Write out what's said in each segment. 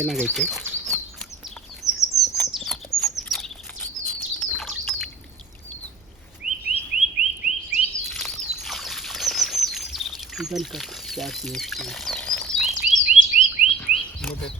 ಏನಾಗೈತೆ ಇದನ್ನು ಜಾಸ್ತಿ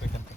ಬೇಕಂತ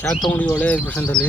ಚಾ ತೊಗೊಂಡು ಒಳ್ಳೆ ಪ್ರಶಾಂತಲ್ಲಿ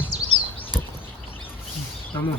ನಮ್ಮ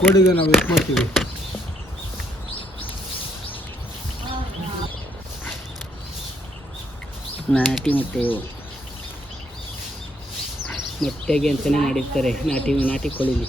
ಕೋಡಿಗೆ ನಾವು ವೇಟ್ ಮಾಡ್ತೀವಿ. ನಾಟಿ ಮೊಟ್ಟೆಗೆ ಅಂತಲೇ ಮಾಡಿರ್ತಾರೆ ನಾಟಿ ಕೋಳಿಲಿ.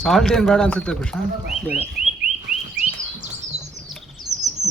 ಸಾಲ್ಟ್ ಏನು ಬೇಡ ಅನ್ಸುತ್ತೆ ಪ್ರಶಾಂತ್? ಬೇಡ,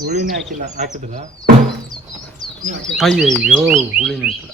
ಹುಳಿನೇ ಹಾಕಿದ್ರ ಅಯ್ಯಯ್ಯೋ ಹುಳಿನೇ ಹಾಕಿಲ್ಲ.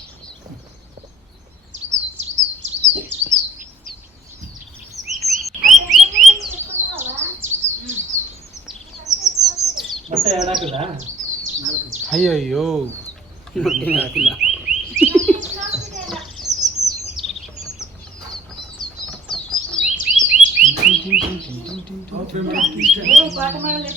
ಮೊಟ್ಟೆ ಎರಡು ಹಾಕಿಲ್ಲ, ಅಯ್ಯಯ್ಯೋ ಮೊಟ್ಟೆನೇ ಹಾಕಿಲ್ಲ.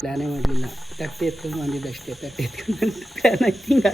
ಪ್ಲಾನೇ ಮಾಡಲಿಲ್ಲ, ತಟ್ಟೆ ಎತ್ಕೊಂಡು ಬಂದಿದ್ದಷ್ಟೇ. ತಟ್ಟೆ ಎತ್ಕೊಂಡು ಪ್ಲಾನ್ ಹಿಂಗೆ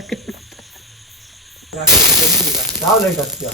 ಯಾವ ಲೈಟ್ ಹಾಕ್ತೀಯ?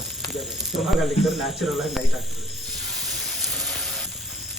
ಶಿವಮೊಗ್ಗಲ್ಲಿ ನ್ಯಾಚುರಲ್ ಆಗಿ ಲೈಟ್ ಆಗ್ತದೆ.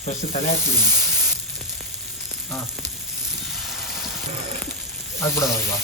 ಫಸ್ಟ್ ತಲೆ ಹಾಕ್ಬಿಡಿ. ಹಾಂ ಹಾಕ್ಬಿಡೋದಲ್ವಾ?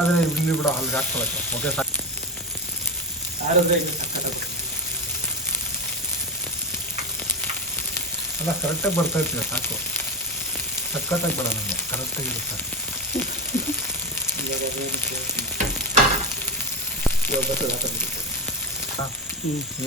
ಆದರೆ ಇಲ್ಲಿ ಬಿಡೋ ಅಲ್ಲಿಗೆ ಹಾಕ್ಕೊಳಕ್ಕೆ. ಓಕೆ ಸಾಕು. ಯಾರಾದ್ರೆ ಸಕ್ಕತ್ತಾಗುತ್ತೆ. ಅಲ್ಲ ಕರೆಕ್ಟಾಗಿ ಬರ್ತಾ ಇರ್ತೀವಿ, ಸಾಕು. ಸಕ್ಕತ್ತಾಗಿ ಬೇಡ ನನಗೆ, ಕರೆಕ್ಟಾಗಿರುತ್ತೆ.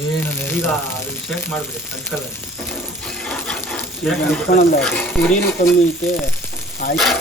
ಏನು ಈಗ ಅದನ್ನು ಶೇಕ್ ಮಾಡಿಬಿಡಿ ಅಂಕಲಲ್ಲಿ. ಉರಿನೂ ಕಮ್ಮಿ ಐತೆ. ಆಯ್ತು,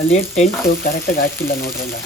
ಅಲ್ಲಿ ಟೆಂಟು ಕರೆಕ್ಟಾಗಿ ಹಾಕಿಲ್ಲ ನೋಡ್ರಲ್ಲ.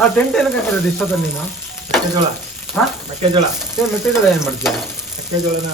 ಆ ಟೆಂಟ್ ಏನಕ್ಕೆ ಹಾಕಿರೋದು ಇಷ್ಟೊತ್ತಲ್ಲಿ ನೀನು? ಮೆಕ್ಕೆಜೋಳ. ಹಾಂ ಮೆಕ್ಕೆಜೋಳ ಏನು ಮಾಡ್ತೀಯ? ಮೆಕ್ಕೆಜೋಳನ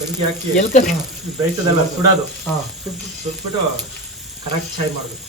ಬೆಂಕಿ ಹಾಕಿ ಬೇಯಿಸೋದೆಲ್ಲ ಸುಡೋದು. ಹಾಂ ಸುಟ್ಬಿಟ್ಟು ಕರೆಕ್ಟ್ ಚಾಯ್ ಮಾಡಬೇಕು.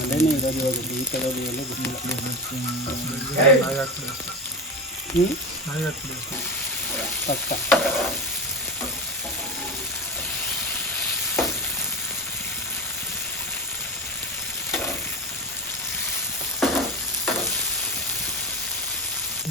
ಅದೇನೇ ಇರೋದು ಇವಾಗ ಈ ಕಡೆಯಲ್ಲಿ ಎಲ್ಲ ಗೊತ್ತಿಲ್ಲ. ಪಕ್ಕ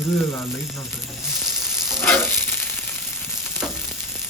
ಇರಲಿಲ್ಲ ಲೈಟ್ ನೋಡ್ತಾ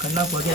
ಕಣ್ಣಾಕ್ ಹೋಗಿ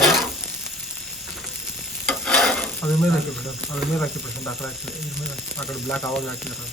ಅದ್ರ ಮೇಲೆ ಹಾಕಿ ಬಿಡು. ಅದ್ರ ಮೇಲೆ ಹಾಕಿ ಪ್ರಶಾಂತ್. ಆ ಕಡೆ ಹಾಕಿ, ಇದ್ರ ಮೇಲೆ ಹಾಕಿ. ಆ ಕಡೆ ಬ್ಲ್ಯಾಕ್ ಆವಾಗ ಹಾಕಿರೋದು.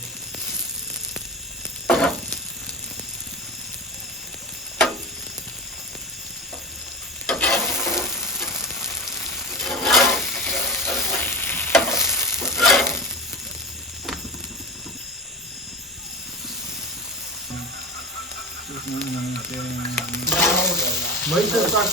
ಮೈಸೂರು ಪಾಕ್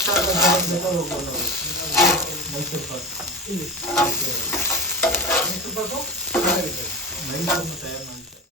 ಮೈಸೂರು ಪಾಕ್ ಮೈಸೂರು ಪಾಕು ಮೈಸೂರು ತಯಾರು